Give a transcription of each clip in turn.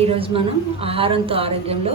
ఈరోజు మనం ఆహారంతో ఆరోగ్యంలో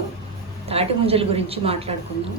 తాటి ముంజల గురించి మాట్లాడుకుందాం.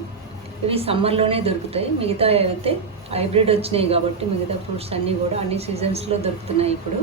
ఇవి సమ్మర్లోనే దొరుకుతాయి. మిగతా అయితే హైబ్రిడ్ వచ్చినాయి కాబట్టి మిగతా ఫ్రూట్స్ అన్నీ కూడా అన్ని సీజన్స్లో దొరుకుతున్నాయి. ఇప్పుడు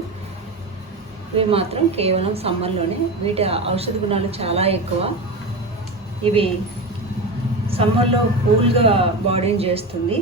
ఇవి మాత్రం కేవలం సమ్మర్లోనే. వీటి ఔషధ గుణాలు చాలా ఎక్కువ. ఇవి సమ్మర్లో కూల్గా బాడీని చేస్తుంది,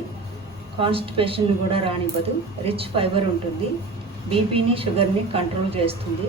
కాన్స్టిపేషన్ కూడా రానివ్వదు, రిచ్ ఫైబర్ ఉంటుంది, బీపీని షుగర్ని కంట్రోల్ చేస్తుంది,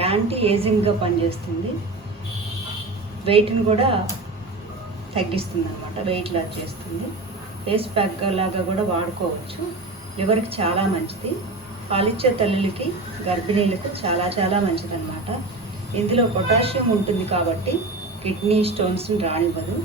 యాంటీ ఏజింగ్గా పనిచేస్తుంది, వెయిట్ని కూడా తగ్గిస్తుంది అన్నమాట, వెయిట్ లాస్ చేస్తుంది, ఫేస్ ప్యాక్ లాగా కూడా వాడుకోవచ్చు, లివర్కి చాలా మంచిది, పాలిచ్చే తల్లులకి గర్భిణీలకు చాలా చాలా మంచిది అన్నమాట. ఇందులో పొటాషియం ఉంటుంది కాబట్టి కిడ్నీ స్టోన్స్ని రానివ్వదు,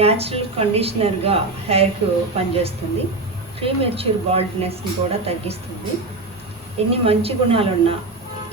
న్యాచురల్ కండిషనర్గా హెయిర్కు పనిచేస్తుంది, ప్రీమెచ్యూర్ బాల్డ్నెస్ని కూడా తగ్గిస్తుంది. ఇన్ని మంచి గుణాలున్న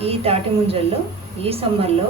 ఈ తాటి ముంజల్లో ఈ సమ్మర్లో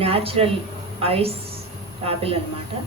న్యాచురల్ ఐస్ యాపిల్ అన్నమాట.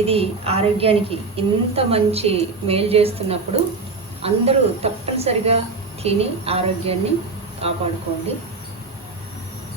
ఇది ఆరోగ్యానికి ఇంత మంచి మేలు చేస్తున్నప్పుడు అందరూ తప్పనిసరిగా తిని ఆరోగ్యాన్ని కాపాడుకోండి.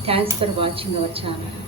Thanks for watching our channel.